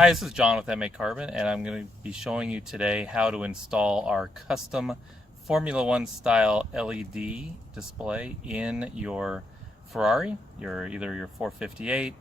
Hi, this is John with MAcarbon, and I'm going to be showing you today how to install our custom Formula One style LED display in your Ferrari, either your 458,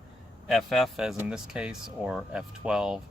FF as in this case, or F12,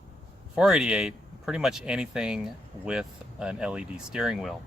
488, pretty much anything with an LED steering wheel.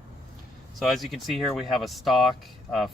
So as you can see here, we have a stock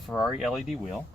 Ferrari LED wheel.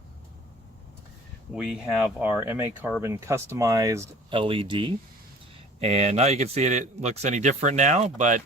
We have our MAcarbon customized LED. And now you can see it looks any different now, but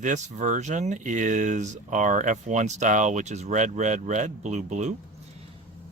this version is our F1 style, which is red, red, red, blue, blue.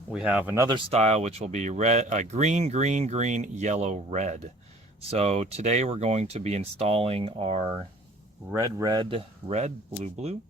We have another style which will be red, green, green, green, yellow, red. So today we're going to be installing our red, red, red, blue, blue.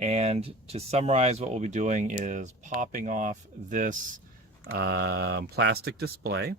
And to summarize, what we'll be doing is popping off this plastic display,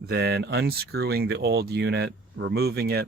then unscrewing the old unit, removing it,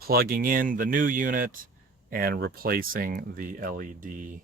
plugging in the new unit, and replacing the LED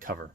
cover.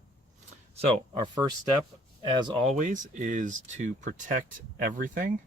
So our first step, as always, is to protect everything.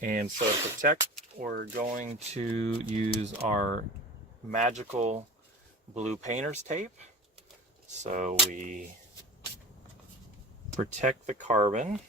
And so to protect, we're going to use our magical blue painter's tape. So we protect the carbon.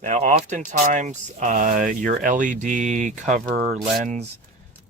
Now, oftentimes your LED cover lens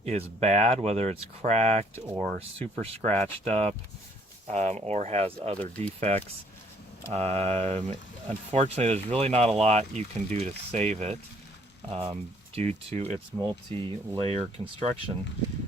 is bad, whether it's cracked or super scratched up or has other defects. Unfortunately, there's really not a lot you can do to save it due to its multi-layer construction.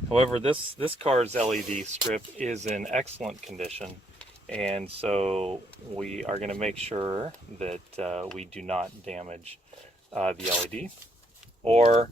However, this car's LED strip is in excellent condition. And so we are going to make sure that we do not damage the LED or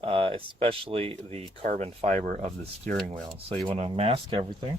especially the carbon fiber of the steering wheel. So you want to mask everything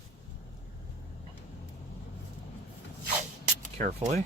carefully.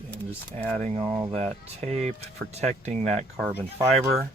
And just adding all that tape, protecting that carbon fiber.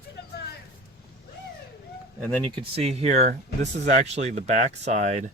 And then you can see here, this is actually the back side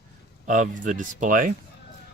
of the display.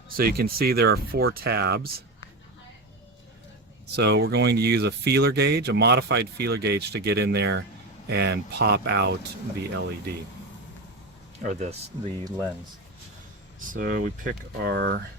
So you can see there are 4 tabs. So we're going to use a feeler gauge, a modified feeler gauge, to get in there and pop out the LED, or the lens. So we pick our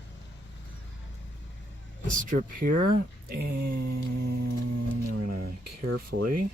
strip here, and we're gonna carefully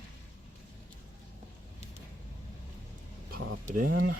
pop it in.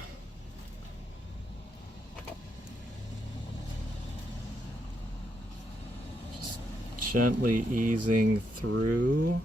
Just gently easing through.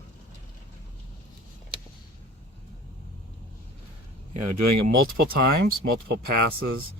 Doing it multiple times, multiple passes.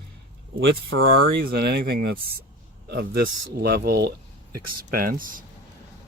With Ferraris and anything that's of this level expense,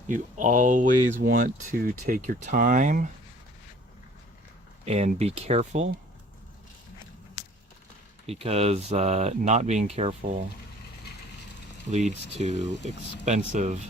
you always want to take your time and be careful, because not being careful leads to expensive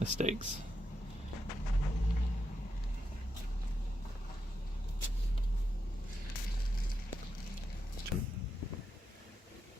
mistakes.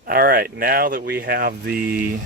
All right, now that we have the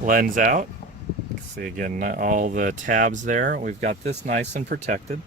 lens out, you can see again all the tabs there, we've got this nice and protected.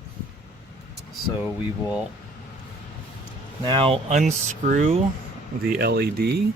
So we will now unscrew the LED,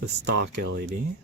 the stock LED.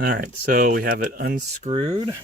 All right, so we have it unscrewed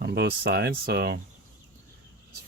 on both sides. So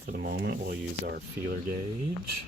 for the moment, we'll use our feeler gauge.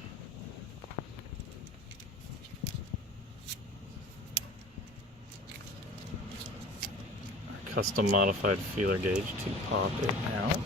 Custom modified feeler gauge to pop it out.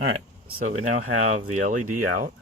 All right, so we now have the LED out.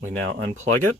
We now unplug it.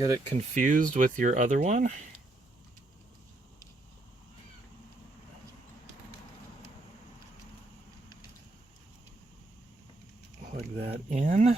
get it confused with your other one. Plug that in.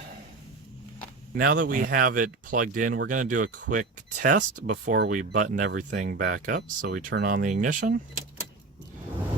Now that we have it plugged in, we're going to do a quick test before we button everything back up. So we turn on the ignition.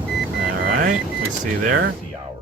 Alright, we see there.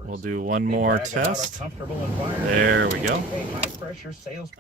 We'll do one more test. There we go.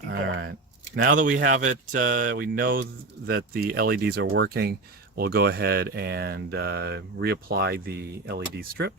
Alright, now that we have it, we know that the LEDs are working, we'll go ahead and reapply the LED strip.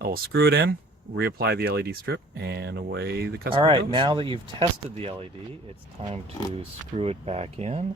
We'll screw it in, reapply the LED strip, and away the customer goes. Alright, now that you've tested the LED, it's time to screw it back in.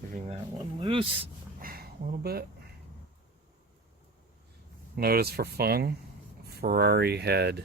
Giving that one loose a little bit. Notice for fun, Ferrari had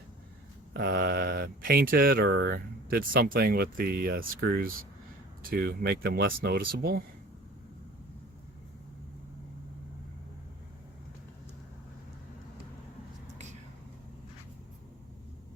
painted or did something with the screws to make them less noticeable.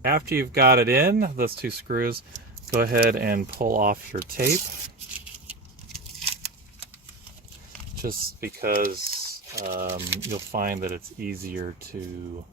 After you've got it in, those two screws, go ahead and pull off your tape. Just because you'll find that it's easier to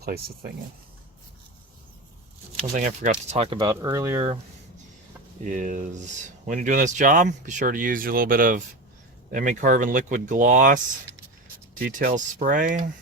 place the thing in. One thing I forgot to talk about earlier is when you're doing this job, be sure to use your little bit of MAcarbon liquid gloss detail spray.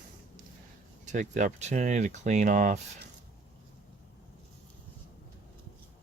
Take the opportunity to clean off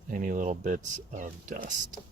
any little bits of dust.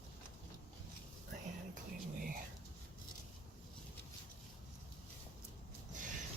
And cleanly.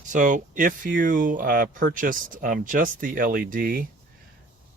So if you purchased just the LED, you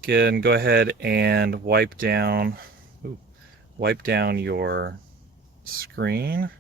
can go ahead and wipe down your screen.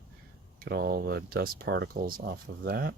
Get all the dust particles off of that.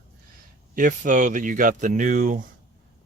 If though that you got the new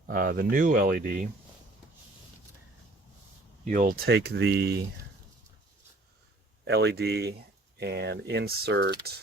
LED, you'll take the LED and insert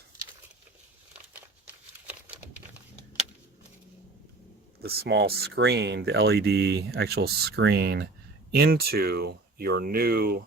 the small screen, the LED actual screen, into your new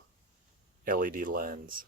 LED lens.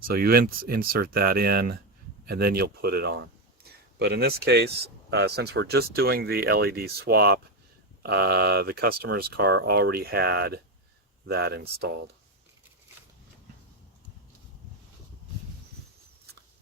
So you insert that in and then you'll put it on. But in this case, since we're just doing the LED swap, the customer's car already had that installed.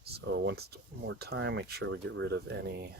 So once more time, make sure we get rid of any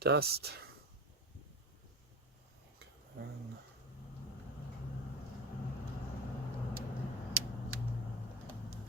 dust.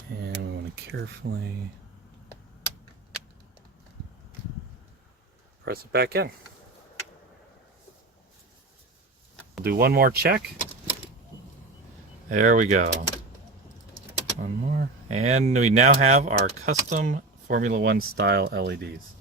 And we want to carefully press it back in. We'll do one more check. There we go. One more. And we now have our custom Formula One style LEDs.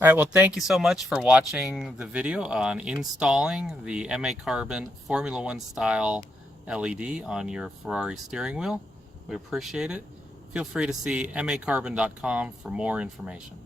Alright, well thank you so much for watching the video on installing the MAcarbon Formula One style LED on your Ferrari steering wheel. We appreciate it. Feel free to see macarbon.com for more information.